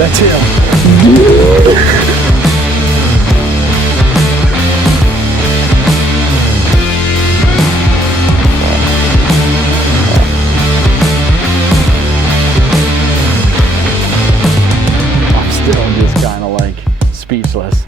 That's him. I'm still just kind of like speechless.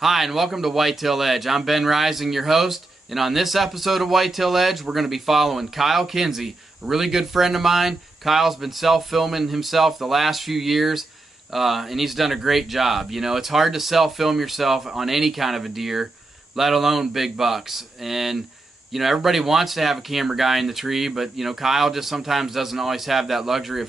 Hi, and welcome to Whitetail Edge. I'm Ben Rising, your host, and on this episode of Whitetail Edge, we're going to be following Kyle Kinsey, a really good friend of mine. Kyle's been self-filming himself the last few years, and he's done a great job. You know, it's hard to self-film yourself on any kind of a deer, let alone big bucks. And, you know, everybody wants to have a camera guy in the tree, but, you know, Kyle just sometimes doesn't always have that luxury of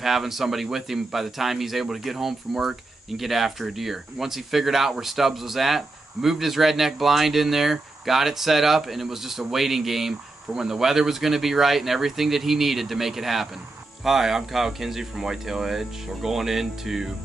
having somebody with him by the time he's able to get home from work and get after a deer. Once he figured out where Stubbs was at, moved his redneck blind in there, got it set up, and it was just a waiting game for when the weather was going to be right and everything that he needed to make it happen. Hi, I'm Kyle Kinsey from Whitetail Edge. We're going into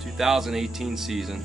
2018 season,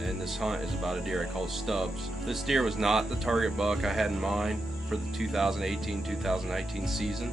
and this hunt is about a deer I call Stubbs. This deer was not the target buck I had in mind for the 2018-2019 season,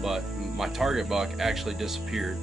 but my target buck actually disappeared,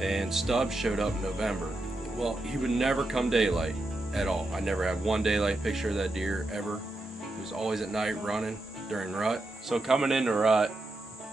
and Stubbs showed up in November. Well, he would never come daylight at all. I never had one daylight picture of that deer ever. He was always at night running during rut. So coming into rut,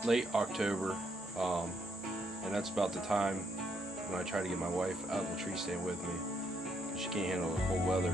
late October, and that's about the time when I try to get my wife out in the tree stand with me because she can't handle the cold weather,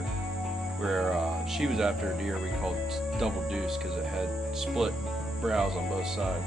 where she was after a deer we called double deuce because it had split brows on both sides.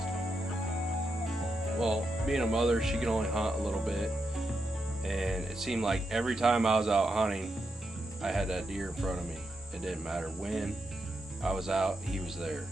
Well, being a mother, she can only hunt a little bit, and it seemed like every time I was out hunting, I had that deer in front of me. It didn't matter when I was out, he was there.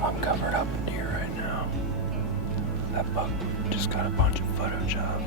I'm covered up in deer right now. That buck just got a bunch of footage of.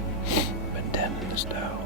Been tending this doe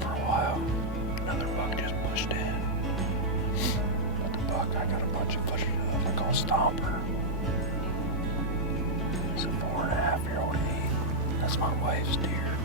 for a while. Another buck just pushed in. But the buck I got a bunch of footage of, I call Stomper. He's a 4.5-year-old eight. That's my wife's deer.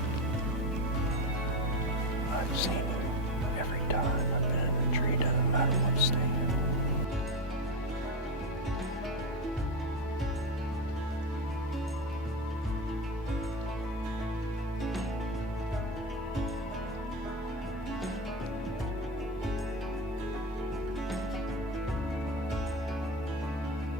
I've seen him every time I've been in the tree, doesn't matter what state.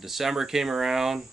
December came around.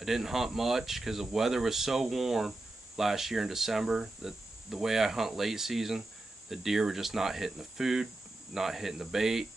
I didn't hunt much because the weather was so warm last year in December that the way I hunt late season, the deer were just not hitting the food, not hitting the bait.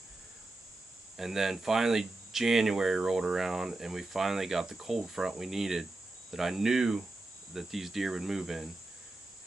And then finally January rolled around and we finally got the cold front we needed that I knew that these deer would move in.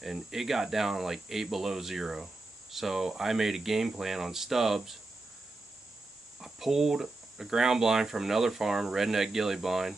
And it got down like 8 below zero. So I made a game plan on Stubbs. I pulled a ground blind from another farm, a redneck ghillie blind,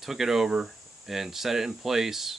took it over and set it in place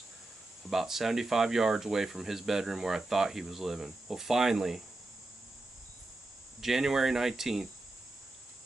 about 75 yards away from his bedroom where I thought he was living. Well, finally, January 19th,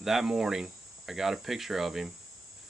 that morning, I got a picture of him,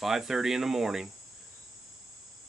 5:30 in the morning.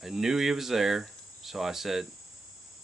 I knew he was there, so I said,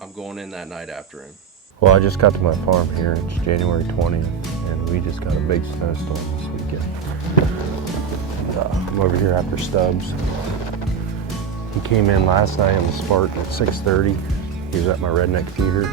I'm going in that night after him. Well, I just got to my farm here. It's January 20th, and we just got a big snowstorm this weekend. And, I'm over here after Stubbs. He came in last night on the Spartan at 6:30. He was at my redneck feeder.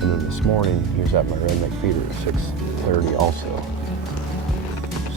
And then this morning, he was at my redneck feeder at 6:30 also.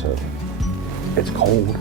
So, it's cold.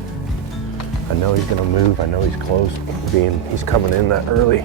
I know he's gonna move. I know he's close, being he's coming in that early.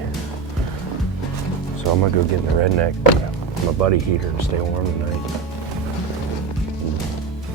So I'm gonna go get in the redneck, my buddy heater, and stay warm tonight.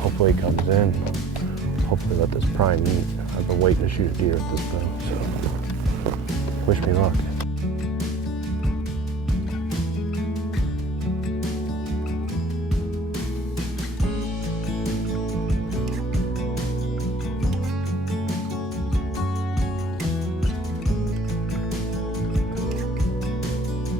Hopefully he comes in. Hopefully let this prime meat. I've been waiting to shoot a deer at this bow, so wish me luck.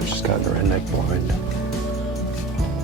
Just got in the redneck blind.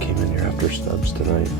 Came in here after Stubbs tonight.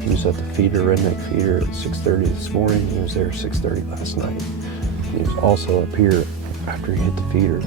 He was at the feeder, redneck feeder at 6:30 this morning. He was there at 6:30 last night. He was also up here after he hit the feeder.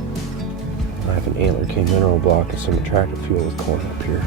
I have an antler cane mineral block and some attractive fuel with corn up here.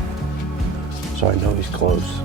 So I know he's close.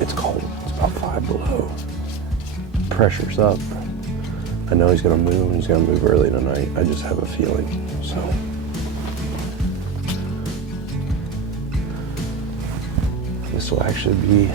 It's cold. It's about 5 below. Pressure's up. I know he's gonna move, and he's gonna move early tonight. I just have a feeling, so. This will actually be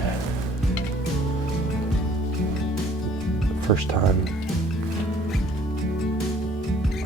the first time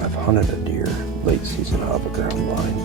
I've hunted a deer late season out of a ground blind.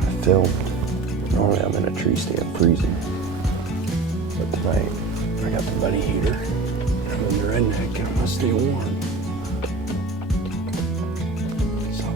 I filmed. Normally I'm in a tree stand freezing, but tonight I got the buddy heater. I'm in the redneck and I'm gonna stay warm. So,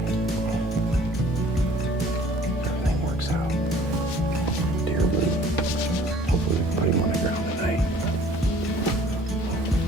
everything works out. Deer move. Hopefully we can put him on the ground tonight.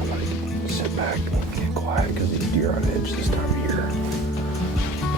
I'm gonna sit back and get quiet because these deer on edge this time of year.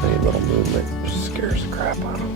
Any little movement just scares the crap out of them.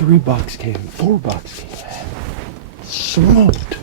3 bucks came, 4 bucks came in. Smoked.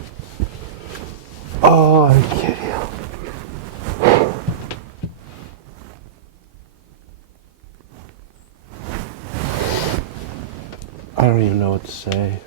Oh, I kid you. I don't even know what to say.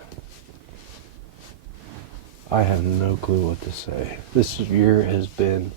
I have no clue what to say. This year has been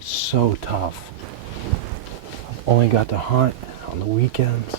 so tough. I've only got to hunt on the weekends.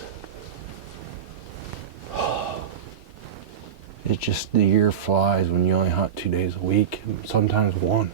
It's just, the year flies when you only hunt 2 days a week, and sometimes 1.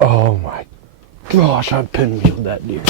Oh my gosh, I pinwheeled that deer.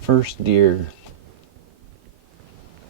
First deer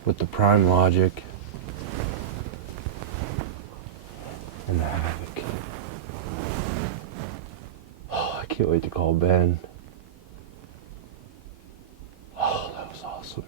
with the prime logic and the havoc. Oh, I can't wait to call Ben. Oh, that was awesome.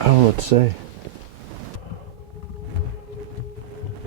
I don't know what to say.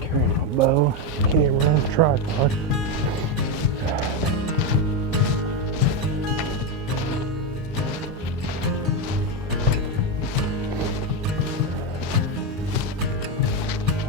Carrying my bow, camera, and tripod.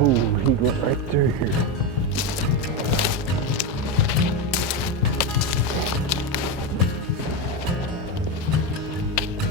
Oh, he went right through here.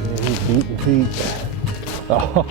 Yeah, he's beating feet. Oh.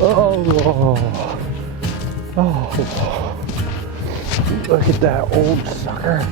Oh. Look at that old sucker.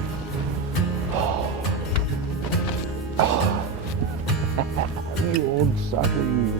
You old sucker, you.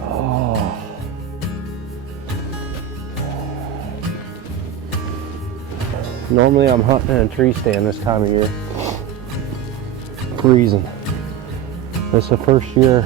Oh. Normally I'm hunting in a tree stand this time of year. Freezing. This is the first year.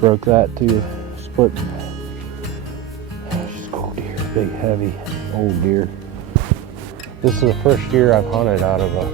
Broke that to split. Just cool deer, big, heavy, old deer. This is the first year I've hunted out of a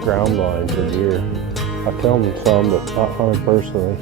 ground blind for deer. I filmed some, but not hunted personally.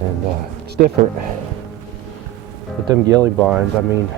And it's different. With them ghillie blinds, I mean,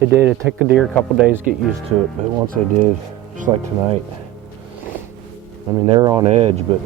it took the deer a couple days to get used to it, but once they did, just like tonight, I mean, they're on edge, but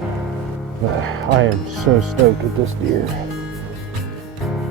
I am so stoked at this deer.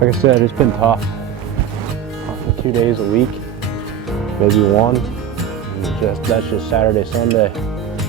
Like I said, it's been tough. 2 days a week, maybe 1. And that's just Saturday, Sunday.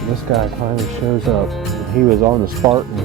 This guy finally shows up. He was on the Spartan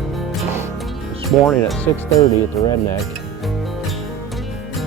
this morning at 6:30 at the Redneck.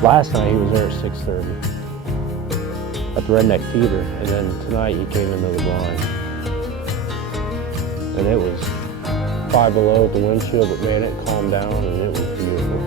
Last night he was there at 6:30 at the Redneck Feeder, and then tonight he came into the blind. And it was 5 below at the windshield, but man, it calmed down and it was beautiful.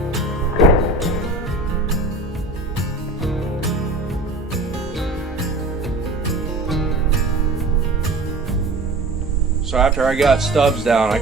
So after I got Stubbs down, I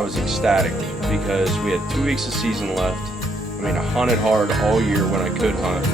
was ecstatic because we had 2 weeks of season left. I mean, I hunted hard all year when I could hunt.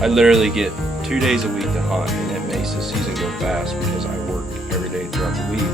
I literally get 2 days a week to hunt, and it makes the season go fast because I work every day throughout the week.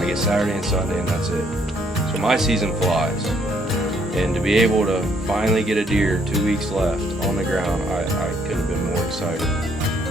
I get Saturday and Sunday, and that's it. So my season flies. And to be able to finally get a deer 2 weeks left on the ground, I couldn't have been more excited.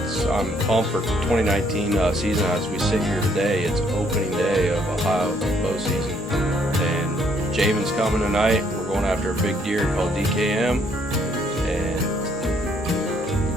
So I'm pumped for 2019 season. As we sit here today, it's opening day of Ohio bow season. And Javen's coming tonight. We're going after a big deer called DKM. And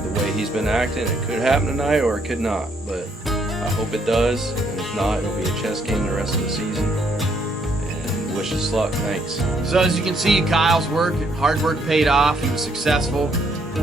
the way he's been acting, it could happen tonight or it could not. But I hope it does. And if not, it'll be a chess game the rest of the season. And wish us luck. Thanks. So as you can see, Kyle's hard work paid off. He was successful.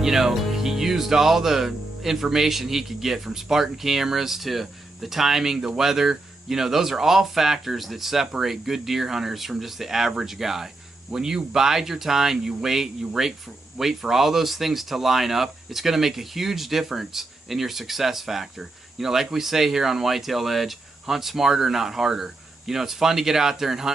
You know, he used all the information he could get, from Spartan cameras to the timing, the weather. You know, those are all factors that separate good deer hunters from just the average guy. When you bide your time, you wait for all those things to line up, it's going to make a huge difference in your success factor. You know, like we say here on Whitetail Edge, hunt smarter, not harder. You know, it's fun to get out there and hunt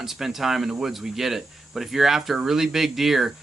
and spend time in the woods, we get it. But if you're after a really big deer,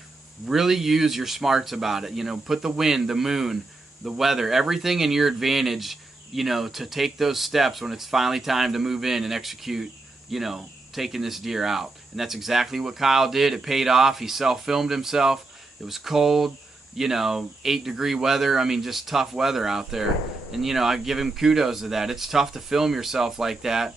really use your smarts about it. You know, put the wind, the moon, the weather, everything in your advantage, you know, to take those steps when it's finally time to move in and execute, you know, taking this deer out. And that's exactly what Kyle did. It paid off. He self-filmed himself. It was cold. 8-degree weather. I mean, just tough weather out there. And, I give him kudos to that. It's tough to film yourself like that,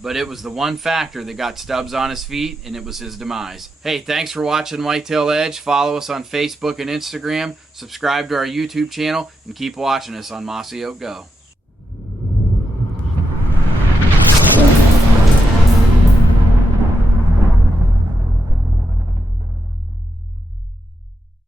but it was the one factor that got Stubbs on his feet, and it was his demise. Hey, thanks for watching Whitetail Edge. Follow us on Facebook and Instagram. Subscribe to our YouTube channel, and keep watching us on Mossy Oak Go.